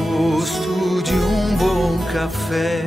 gosto de um bom café.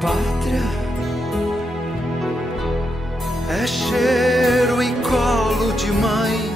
Pátria é cheiro e colo de mãe,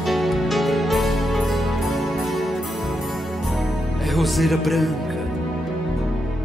é roseira branca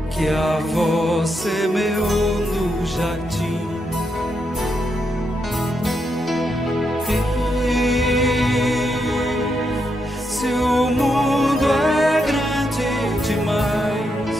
que a avó semeou no jardim. Se o mundo é grande demais,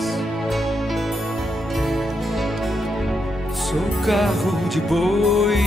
sou carro de boi,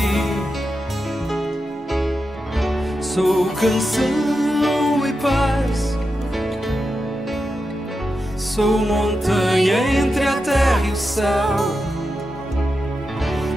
sou canção e paz, sou montanha entre a terra e o céu,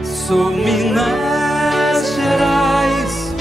sou Minas Gerais,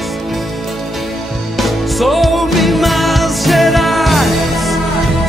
sou Minas Gerais,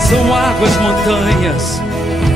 são águas, montanhas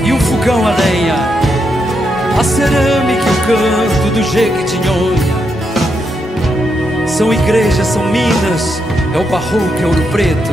e um fogão a lenha, a cerâmica e o canto do Jequitinhonha. São igrejas, são minas, é o Barroco, é Ouro Preto,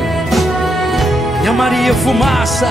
e a Maria Fumaça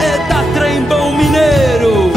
é da Trembão Mineiro.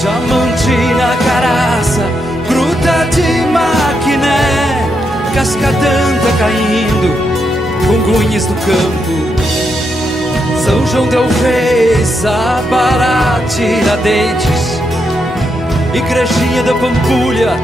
Diamantina, Caraça, Gruta de Maquiné, Cascadanta caindo, Congonhas do Campo, São João del Rei, Sabará, Tiradentes, Igrejinha da Pampulha,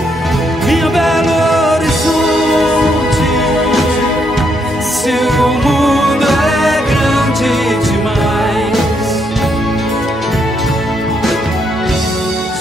minha Belo Horizonte. Se o mundo é grande demais,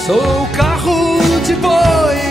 sou carro de boi,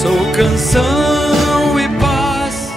sou canção e paz.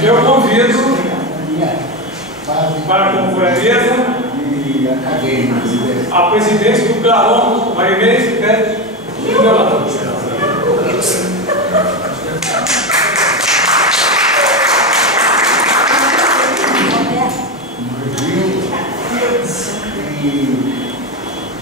Eu convido para compor a mesa a presidente do Clarão, Marinês, e o relator.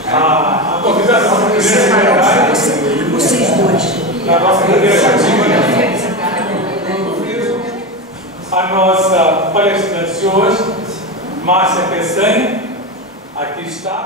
A convidação da vocês dois, a nossa cadeira cativa, a nossa palestrante de hoje, Márcia Peçanha, aqui está.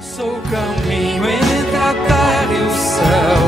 Sou o caminho entre a terra e o céu,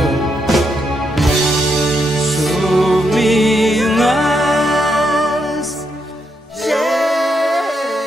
sou Minas Gerais.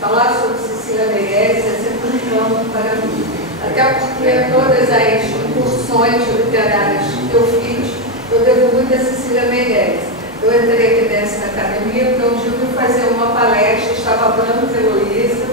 Falar sobre Cecília Meirelles é sempre um campo para mim, até porque todas as incursões literárias que eu fiz, eu devo muito a Cecília Meirelles. Eu entrei aqui dentro da academia porque um dia eu fui fazer uma palestra, estava falando de Heloísa,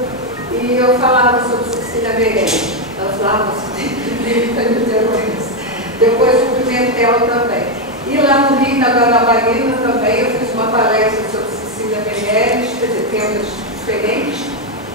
e eu falava sobre Cecília Meirelles. Ela falava sobre Heloísa. Depois o Pimentel também. E lá no Rio, na Guanabara também, eu fiz uma palestra sobre Cecília Meirelles, quer dizer, temas diferentes.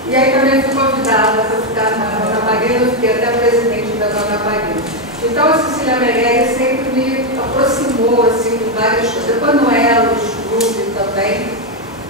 E aí também fui convidada para ficar na Guanabara, eu fiquei até presidente da Guanabara. Então a Cecília Meirelles sempre me aproximou assim, de várias coisas. Depois Noela, os clubes também.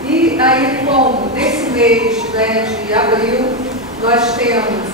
E aí, como nesse mês, né, de abril, nós temos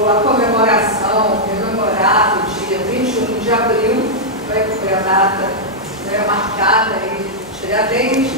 a comemoração, rememorado, dia 21 de abril, né, que foi a data, né, marcada aí de Tiradentes.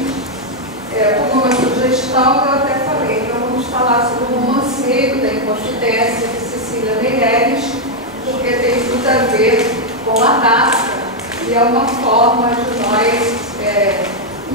Como uma sugestão, eu até falei, então vamos falar sobre o romanceiro da Inconfidência de Cecília Meirelles, porque tem tudo a ver com a data e é uma forma de nós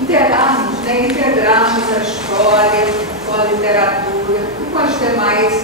integrarmos a história com a literatura e com as demais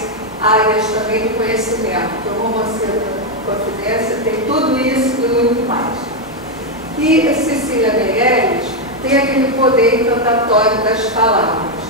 áreas também do conhecimento. Porque o romanceiro da Confidência tem tudo isso e muito mais. E a Cecília Meirelles tem aquele poder encantatório das palavras.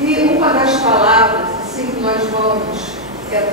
E uma das palavras assim, que nós vamos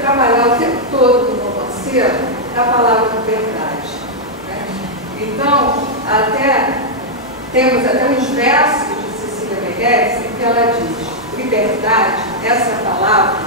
trabalhar o tempo todo no romanceiro é a palavra liberdade. Né? Então, temos até uns versos de Cecília Meirelles em que ela diz: liberdade, essa palavra,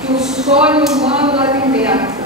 que o sonho humano alimenta,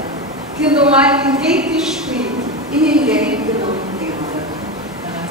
que não há ninguém que explique e ninguém que não entenda.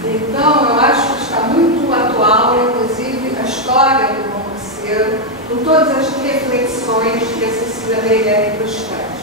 Então, eu acho que está muito atual, inclusive, a história do romanceiro, com todas as reflexões que a Cecília Meirelles nos traz.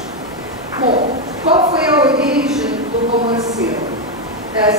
Bom, Qual foi a origem do romanceiro?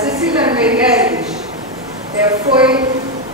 Cecília Meirelles foi,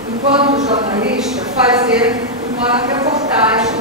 enquanto jornalista, fazer uma reportagem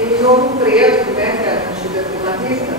em Ouro Preto, que era antiga Vila Rica,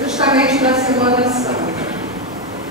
justamente na Semana Santa.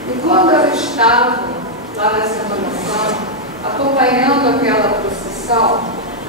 E quando ela estava lá na Semana Santa, acompanhando aquela procissão,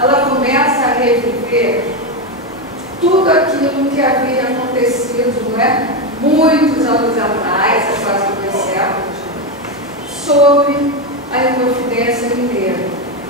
ela começa a reviver tudo aquilo que havia acontecido, muitos anos atrás, há quase 2 séculos, sobre a Inconfidência Mineira.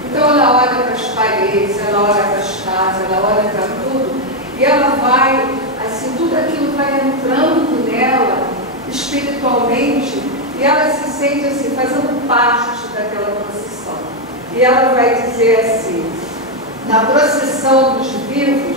Então ela olha para as paredes, ela olha para as casas, ela olha para tudo, e ela vai, assim, tudo aquilo vai entrando nela espiritualmente, e ela se sente assim, fazendo parte daquela procissão. E ela vai dizer assim: na procissão dos vivos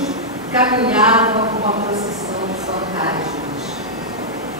caminhava uma procissão de fantasmas.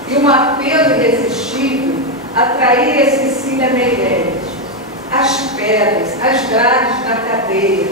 E um apelo irresistível atraía Cecília Meirelles. As pedras, as grades da cadeia,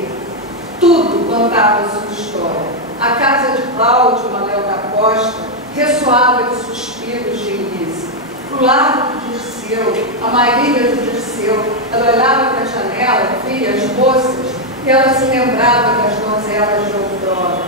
tudo contava sua história. A casa de Cláudio Manuel da Costa ressoava de suspiros de Elise. Pro lado do Dirceu, a Marília do Dirceu, ela olhava para a janela, via as moças, e ela se lembrava das donzelas de outrora.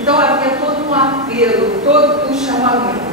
Então havia todo um apelo, todo um chamamento.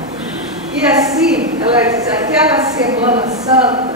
E assim, ela diz, aquela Semana Santa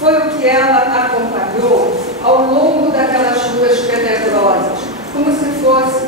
foi o que ela acompanhou ao longo daquelas ruas pedregosas, como se fosse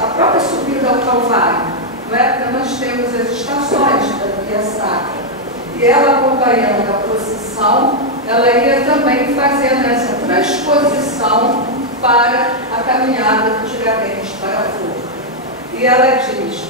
a própria subida ao Calvário. Porque nós temos as estações da Via Sacra. E ela, acompanhando a procissão, ela ia também fazendo essa transposição para a caminhada do Tiradentes para a Forca. E ela diz,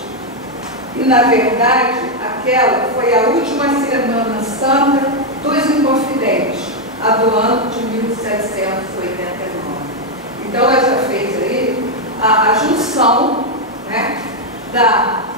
e na verdade, aquela foi a última Semana Santa dos Inconfidentes, a do ano de 1789. Então ela já fez aí a junção,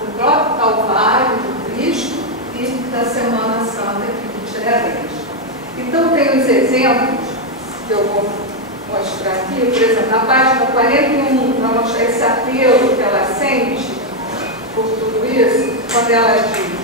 do próprio Calvário, do Cristo, e da Semana Santa aqui do Tiradentes. Então tem os exemplos que eu vou mostrar aqui, por exemplo, na página 41, para mostrar esse apelo que ela sente por tudo isso, quando ela diz: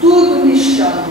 tudo me chama,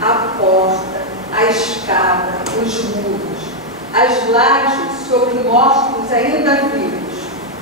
a porta, a escada, os muros, as lajes sobre mortos ainda vivos,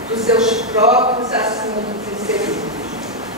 dos seus próprios assuntos e serviços.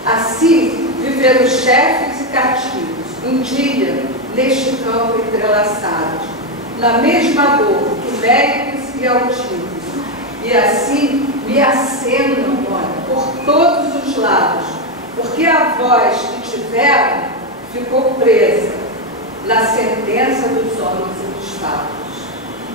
Assim viveram chefes e cativos, um dia, neste campo entrelaçados, na mesma dor que médicos e altivos, e assim me acenam, por todos os lados, porque a voz que tiveram ficou presa na sentença dos homens e dos fatos.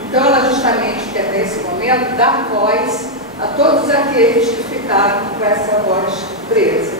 Então ela justamente quer, nesse momento, dar voz a todos aqueles que ficaram com essa voz presa.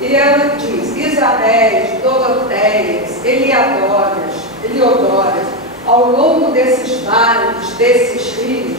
E ela diz: Isabéis, Doroteias, Eliodoras, ao longo desses vales, desses rios,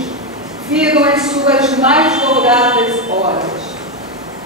viram as suas mais douradas horas.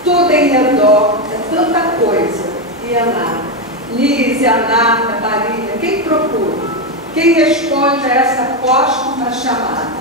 Tudo em redor é tanta coisa e é nada. Lísia, Anarta, Maria, quem procura? Quem responde a essa póstuma chamada?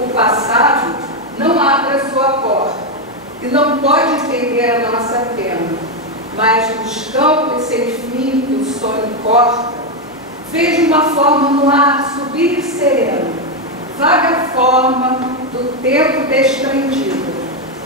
O passado não abre a sua porta e não pode entender a nossa pena, mas nos campos sem fim que o sonho corta, vejo uma forma no ar subir sereno, vaga forma do tempo desprendido.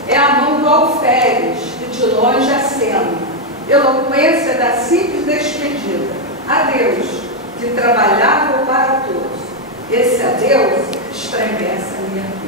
É a mão do alferes que de longe acena, eloquência da simples despedida. Adeus, que trabalhava para todos. Esse adeus estremece a minha vida.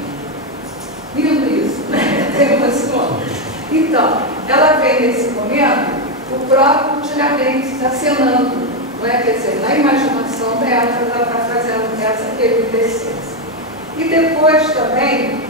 Lindo isso, Tem emoção. Então, ela vem nesse momento, o próprio Tiradentes acenando, Quer dizer, na imaginação dela, ela está fazendo essa evidência. E depois também,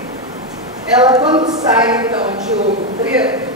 ela quando sai então de Ouro Preto,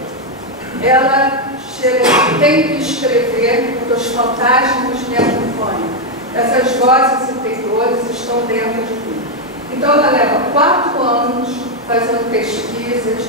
ela tem que escrever os fantasmas me acompanham. Essas vozes interiores estão dentro de mim. Então ela leva 4 anos fazendo pesquisas,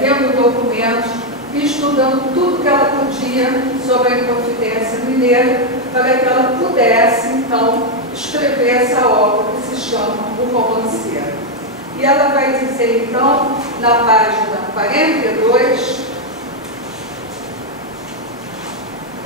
vendo documentos e estudando tudo que ela podia sobre a Inconfidência Mineira para que ela pudesse então escrever essa obra que se chama O Romanceiro. E ela vai dizer então, na página 42,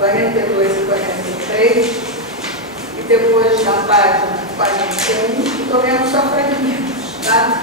42 e 43, e depois na página 41, estou vendo só fragmentos, tá?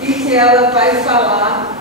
E que ela vai falar,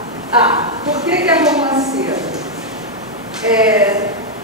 por que é romanceiro?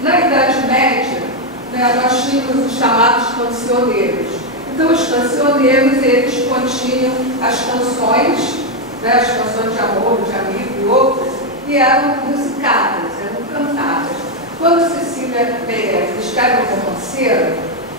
Na Idade Média, né, nós tínhamos os chamados cancioneiros. Então, os cancioneiros, eles continham as canções, né, as canções de amor, de amigo e outras, e eram musicadas, eram cantadas. Quando Cecília Meirelles escreve o Romanceiro,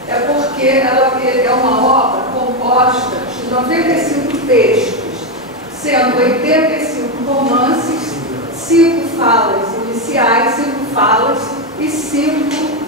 é porque ela é uma obra composta de 95 textos, sendo 85 romances, 5 falas iniciais, 5 falas e 5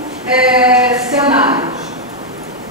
cenários.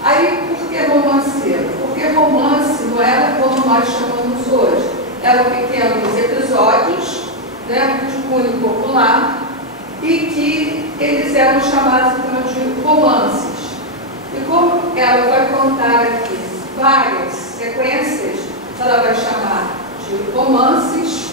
Aí, por que romanceiro? Porque romance não era como nós chamamos hoje. Eram pequenos episódios, né, de cunho popular, e que eles eram chamados então, de romances. E como ela vai contar aqui várias sequências, ela vai chamar de romances,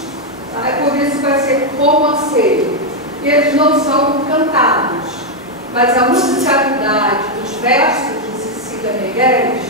tá? Por isso vai ser romanceiro. E eles não são cantados, mas a musicalidade dos versos de Cecília Meirelles,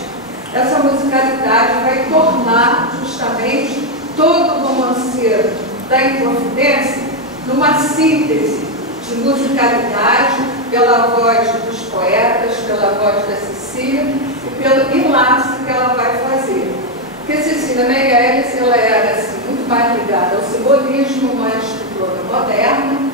essa musicalidade vai tornar justamente todo o romanceiro da Inconfidência numa síntese de musicalidade pela voz dos poetas, pela voz da Cecília e pelo enlace que ela vai fazer. Porque Cecília Meirelles, ela era assim, muito mais ligada ao simbolismo, uma escritora moderna,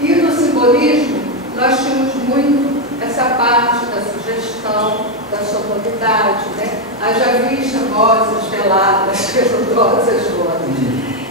e no simbolismo nós tínhamos muito essa parte da sugestão, da sonoridade, né? Haja vista vozes veladas, reludosas vozes.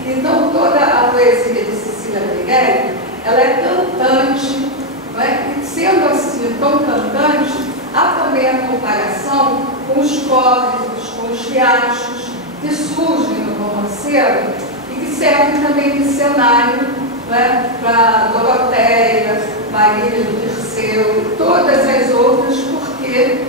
Então, toda a poesia de Cecília Meirelles, ela é cantante, não é? E sendo assim tão cantante, há também a comparação com os córregos, com os riachos que surgem no romanceiro e que servem também de cenário, não é? Para Doroteia, Marília do Dirceu, todas as outras, porque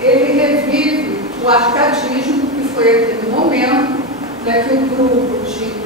ele revive o arcadismo, que foi aquele momento, né, que um grupo de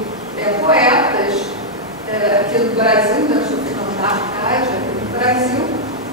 poetas aqui no Brasil, nós estou ficando da Arcádia, aqui no Brasil,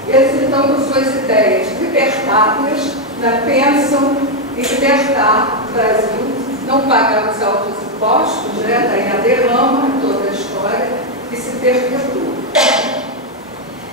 eles então com suas ideias libertárias, né, pensam em libertar o Brasil, não pagar os altos impostos, né, daí a derrama, toda a história, que se perpetua.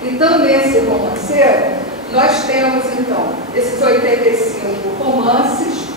Então, nesse romanceiro, nós temos então esses 85 romances,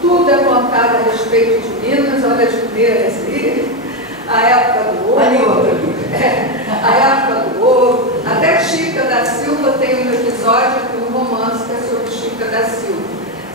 tudo é contado a respeito de Minas, olha as primeiras ali, a época do ouro, a época do ouro, até Chica da Silva tem um episódio aqui, um romance que é sobre Chica da Silva.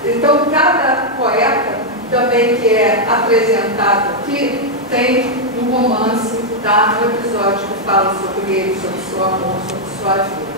Então, cada poeta também que é apresentado aqui tem um romance, tá, no episódio que fala sobre ele, sobre seu amor, sobre sua vida.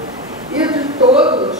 E de todos,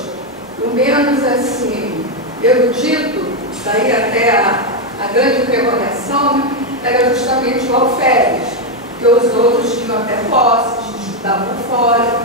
o menos assim, erudito, daí até a grande interrogação, né, era justamente o Alferes, que os outros tinham até posses, estudavam fora.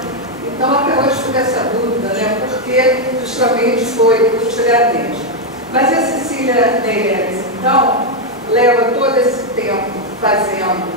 Então, até hoje fica essa dúvida, né, porque justamente foi o Tiradentes. Mas a Cecília Meirelles, então, leva todo esse tempo fazendo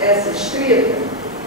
essa escrita.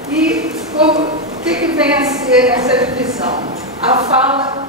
E o que vem a ser essa divisão? A fala,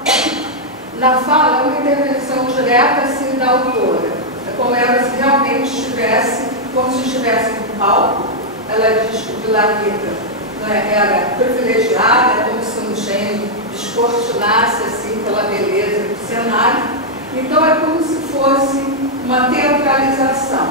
na fala, é uma intervenção direta assim, da autora. É como ela se realmente estivesse, como se estivesse no palco. Ela diz que o Vila Rita, né, era privilegiada, como se um gênio descortinasse assim, pela beleza do cenário. Então, é como se fosse uma teatralização.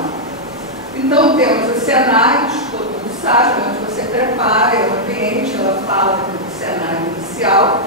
Então, temos os cenários, todo mundo sabe, onde você prepara, é o ambiente, ela fala do cenário inicial.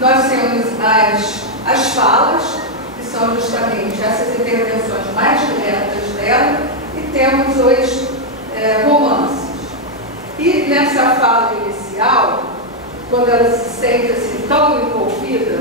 Nós temos as falas, que são justamente essas intervenções mais diretas dela, e temos os romances. E nessa fala inicial, quando ela se sente assim, tão envolvida,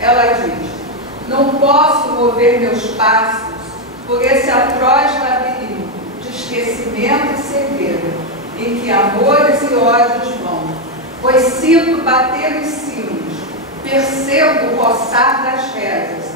ela diz: não posso mover meus passos por esse atroz labirinto de esquecimento e cegueira, em que amores e ódios vão, pois sinto bater os sinos, percebo o roçar das rezas,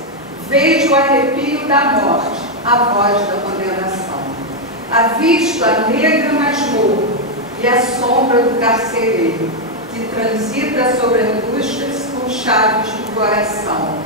vejo o arrepio da morte, a voz da condenação. Avisto a negra masmorra e a sombra do carcereiro, que transita sobre angústias com chaves do coração.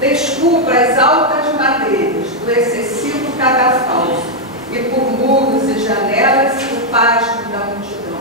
Desculpa as altas madeiras do excessivo cadafalso, e por muros e janelas o pasto da multidão.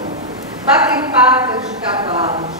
Batem patas de cavalos,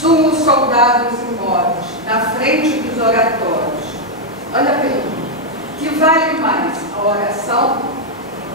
sumam soldados imóveis na frente dos oratórios. Olha a pergunta: que vale mais, a oração?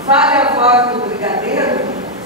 Vale a voz do brigadeiro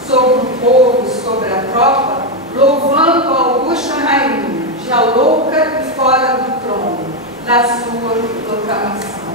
sobre o povo, sobre a tropa, louvando a augusta rainha, já louca e fora do trono, na sua proclamação?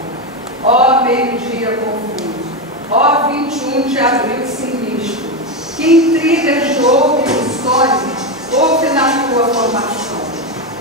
Ó meio-dia confuso, ó 21 de abril sinistro, que intrigas de ouro e sonhos houve na tua formação?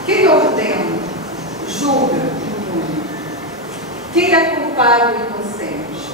Quem ordena, julga e pune? Quem é culpado e inocente?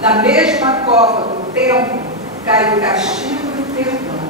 Na mesma cova do tempo cai o castigo e o perdão.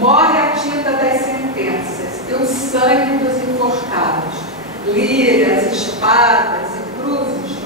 Morre a tinta das sentenças e o sangue dos enforcados. Liras, espadas e cruzes,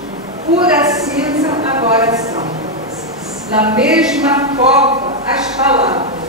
pura cinza agora são. Na mesma cova as palavras,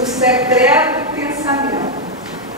o secreto pensamento,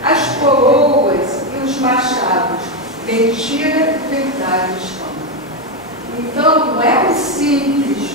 as coroas e os machados, mentira e verdade estão. Então, não é o simples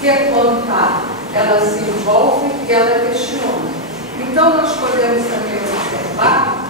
que é plantar, ela se envolve e ela questiona. Então, nós podemos também observar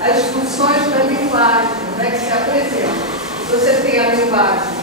as funções da linguagem, né, que se apresentam. Você tem a linguagem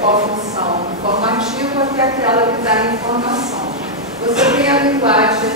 com a função informativa, que é aquela que dá informação. Você tem a linguagem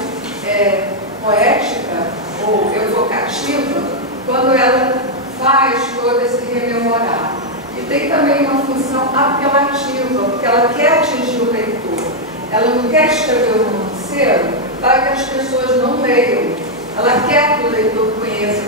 poética ou evocativa, quando ela faz todo esse rememorar. E tem também uma função apelativa, porque ela quer atingir o leitor. Ela não quer escrever um romanceiro para que as pessoas não leiam. Ela quer que o leitor conheça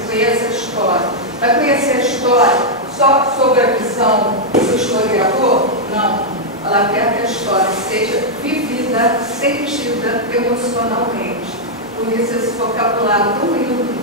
a história. Vai conhecer a história só sobre a visão do historiador? Não. Ela quer que a história seja vivida, sentida emocionalmente. Por isso esse vocabulário tão lindo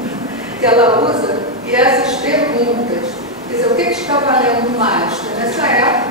que ela usa e essas perguntas. Quer dizer, o que está valendo mais? Nessa época,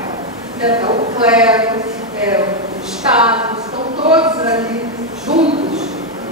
né, o clero, o Estado, estão todos ali juntos.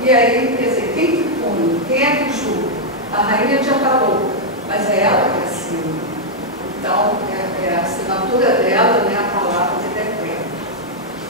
E aí, quer dizer, quem que pune? Quem é que julga? A rainha já está louca, mas é ela que assina. Então, é a assinatura dela, né, a palavra de decreto.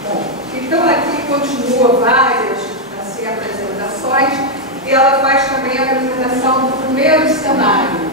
Bom, então aqui continua várias assim, apresentações, e ela faz também a apresentação do primeiro cenário.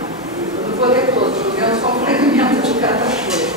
Eu não vou ler todos, pelo menos só um fragmento de cada coisa.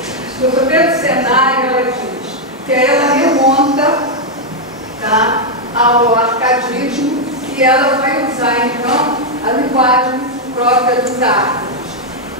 No primeiro cenário, ela diz que ela remonta, tá, ao arcadismo, e ela vai usar, então, a linguagem própria dos árvores.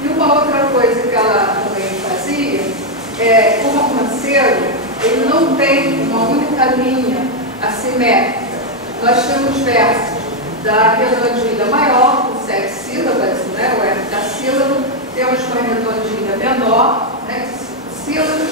E uma outra coisa que ela também fazia, o romanceiro, ele não tem uma única linha assimétrica. Nós temos versos da redondilha maior, com 7 sílabas, né, o F da sílaba, temos uma redondilha menor, né, de sílabas,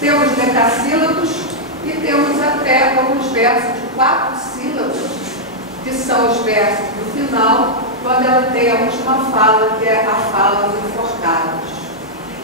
temos decassílabos e temos até alguns versos de 4 sílabas, que são os versos do final, quando ela tem a última fala, que é a fala dos enforcados.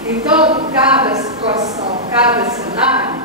Então, cada situação, cada cenário,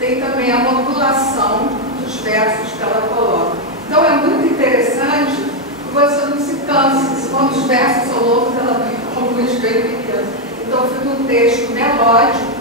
tem também a modulação dos versos que ela coloca. Então, é muito interessante que você não se canse. Quando os versos são longos, ela fica alguns bem pequenos. Então, fica um texto melódico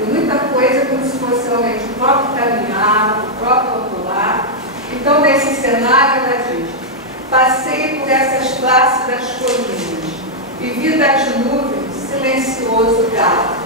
e muita coisa como se fosse realmente o próprio caminhar, o próprio angular. Então, nesse cenário, ela diz: passei por essas plácidas colinas e vi das nuvens silencioso galo,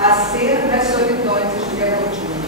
a ser nas solidões esmeraldinas.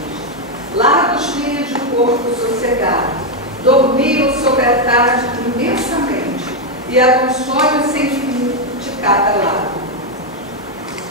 Largos rios de corpo sossegado dormiam sobre a tarde imensamente, e era um sonho sem fim de cada lado.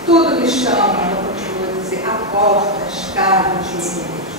Tudo me chama, ela continua a dizer, a portas, carros, muros.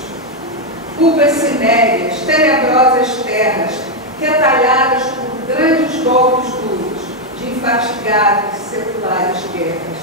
Curvas cinéreas, tenebrosas terras, retalhadas por grandes golpes duros, de infatigáveis seculares guerras.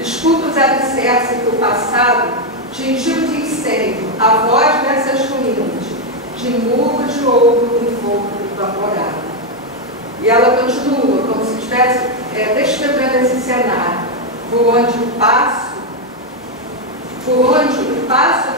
Escuta os alicerces do passado, tingiu de incêndio a voz dessas ruínas, de muro de ouro em fogo evaporado. E ela continua, como se estivesse descrevendo esse cenário, por onde o passo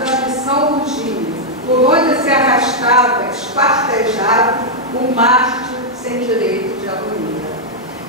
da ambição rugia, por onde se arrastava, espartejado, um mártir sem direito de agonia.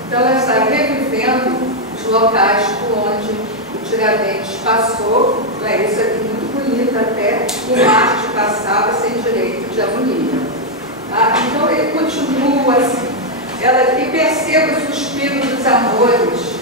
Então, ela está revivendo os locais por onde o Tiradentes passou, né? Isso aqui muito bonito até, o mártir passava sem direito de agonia. Tá? Então, ele continua assim. Ela aqui percebe o suspiro dos amores,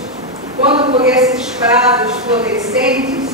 quando por esses prados florescentes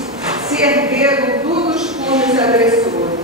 se ergueram duros punhos agressores.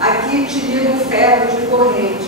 Aqui tiriam ferro de correntes,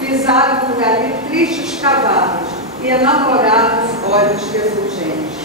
pisaram por ali tristes cavalos e enamorados olhos refulgentes.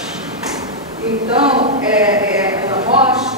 Então, ela mostra,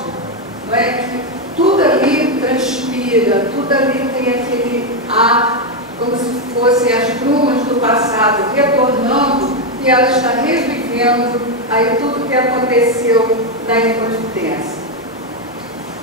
não é, que tudo ali transpira, tudo ali tem aquele ar, como se fossem as brumas do passado retornando, e ela está revivendo aí tudo que aconteceu na inconfidência.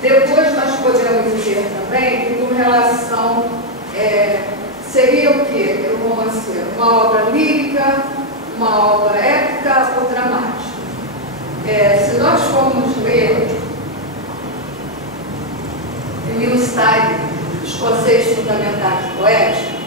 Depois nós podemos dizer também que com relação, seria o quê? O romanceiro? Uma obra lírica, uma obra épica ou dramática? Se nós formos ler Emile Stein, os conceitos fundamentais poéticos,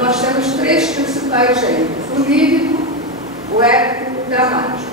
nós temos três principais gêneros: o lírico, o épico e o dramático.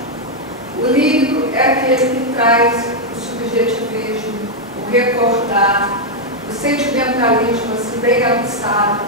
O lírico é aquele que traz o subjetivismo, o recordar, o sentimentalismo assim, bem aguçado,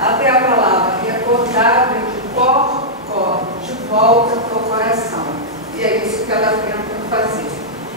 até a palavra recordar vem de cor, de volta ao coração. E é isso que ela tenta fazer.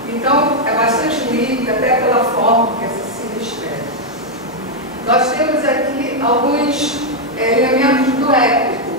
Então, é bastante lírica, até pela forma que essa se escreve. Nós temos aqui alguns elementos do épico,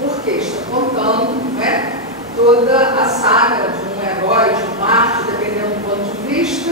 porque está contando, né, toda a saga de um herói, de um mártir, dependendo do ponto de vista.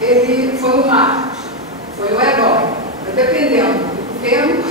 Ele foi um mártir, foi um herói, mas dependendo do governo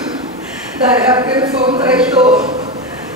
da época, ele foi um traidor.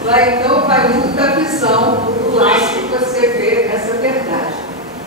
Lá então vai muito da visão, do lado que você vê essa verdade.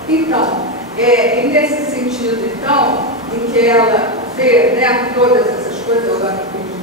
Então, nesse sentido, então, em que ela vê, né, todas essas coisas, eu agora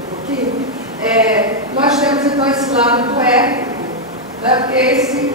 pouquinho, nós temos então esse lado do épico, né, porque esse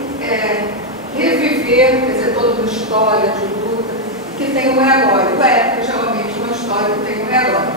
reviver, quer dizer, toda uma história de luta que tem um herói. O épico geralmente é uma história que tem um herói.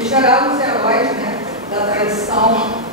Em geral, os heróis, né, da tradição,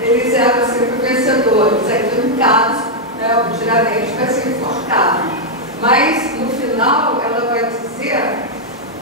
eles eram sempre vencedores. Aqui no caso, né, o Tiradentes vai ser enforcado. Mas no final ela vai dizer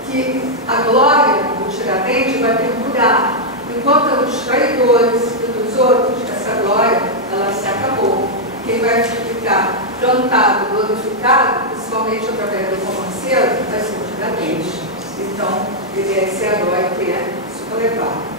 que a glória do Tiradentes vai perdurar. Enquanto os traidores e dos outros, essa glória, ela se acabou. Quem vai ficar cantado, glorificado, principalmente através do romanceiro, vai ser o Tiradentes. Então, ele é esse herói que é sublevado.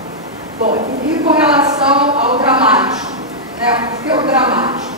Bom, e com relação ao dramático, né? O que é o dramático?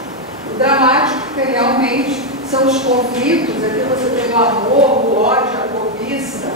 O dramático, que realmente são os conflitos. Aqui você tem o amor, o ódio, a cobiça.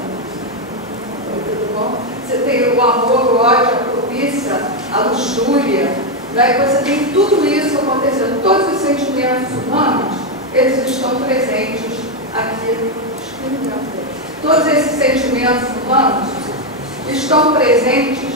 Você tem o amor, o ódio, a cobiça, a luxúria, né? Você tem tudo isso acontecendo. Todos os sentimentos humanos, eles estão presentes aqui. Todos esses sentimentos humanos estão presentes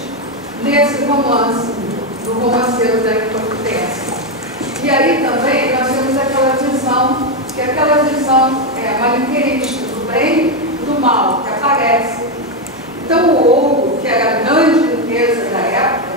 nesse romance, do romanceiro da inconfidência. E aí também nós temos aquela visão, que é aquela visão maniqueísta, do bem e do mal, que aparece. Então o ouro, que era a grande riqueza da época,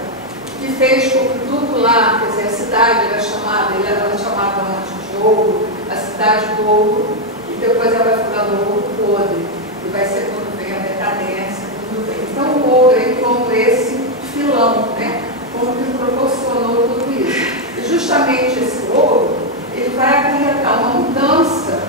que fez com que tudo lá, quer dizer, a cidade era chamada, ela chamava antes de ouro, a cidade do ouro, e depois ela vai ficando ouro podre, e vai ser quando vem a decadência, tudo bem. Então o ouro é como esse filão, né? Como que proporcionou tudo isso. E justamente esse ouro, ele vai acarretar uma mudança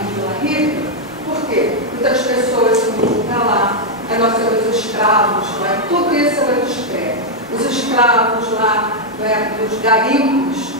em Vila Rica. Por quê? Muitas pessoas se mudam para lá, aí nós temos os escravos lá, tudo isso ela descreve. Os escravos lá, né, nos garimpos,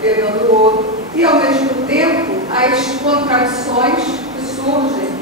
pegando ouro, e ao mesmo tempo as contradições que surgem,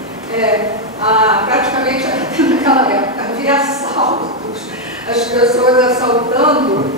praticamente naquela época, havia assaltos, as pessoas assaltando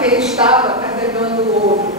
quem estava carregando o ouro.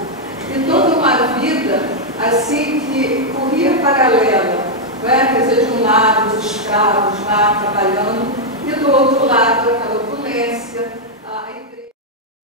E toda uma vida assim que corria paralela, né? Quer dizer, de um lado os escravos lá trabalhando, e do outro lado aquela opulência. A igreja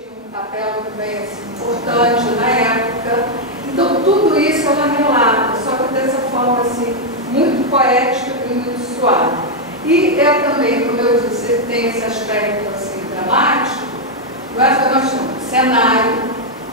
tinha um papel também assim, importante na época. Então tudo isso ela relata, só que dessa forma assim, muito poética e muito suave. E é também, como eu disse, tem esse aspecto assim, dramático. Nós temos cenário,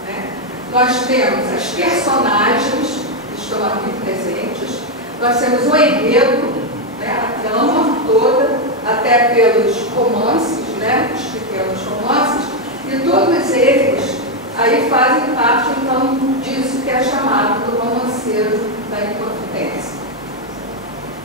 né? Nós temos as personagens que estão aqui presentes, nós temos o enredo, né? A trama toda, até pelos romances, né? Os pequenos romances, e todos eles aí fazem parte, então, disso que é chamado do romanceiro da Inconfidência.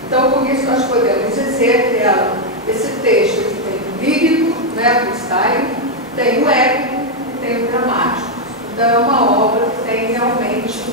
Então, por isso nós podemos dizer que esse texto tem o lírico, né, o style, tem o épico e tem o dramático. Então, é uma obra que tem realmente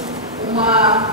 uma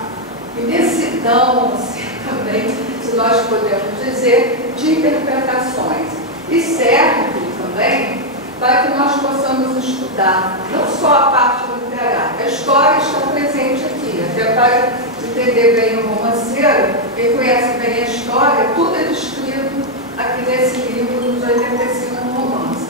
imensidão, assim, também, se nós podemos dizer, de interpretações. E serve também para que nós possamos estudar não só a parte literária, a história está presente aqui, até para entender bem o romanceiro, quem conhece bem a história, tudo é descrito aqui nesse livro dos 85 romances.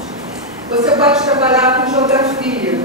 Você pode trabalhar com geografia,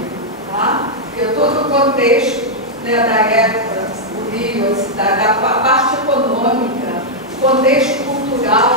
tá? Porque todo o contexto, né, da época, o Rio, a cidade, a parte econômica, o contexto cultural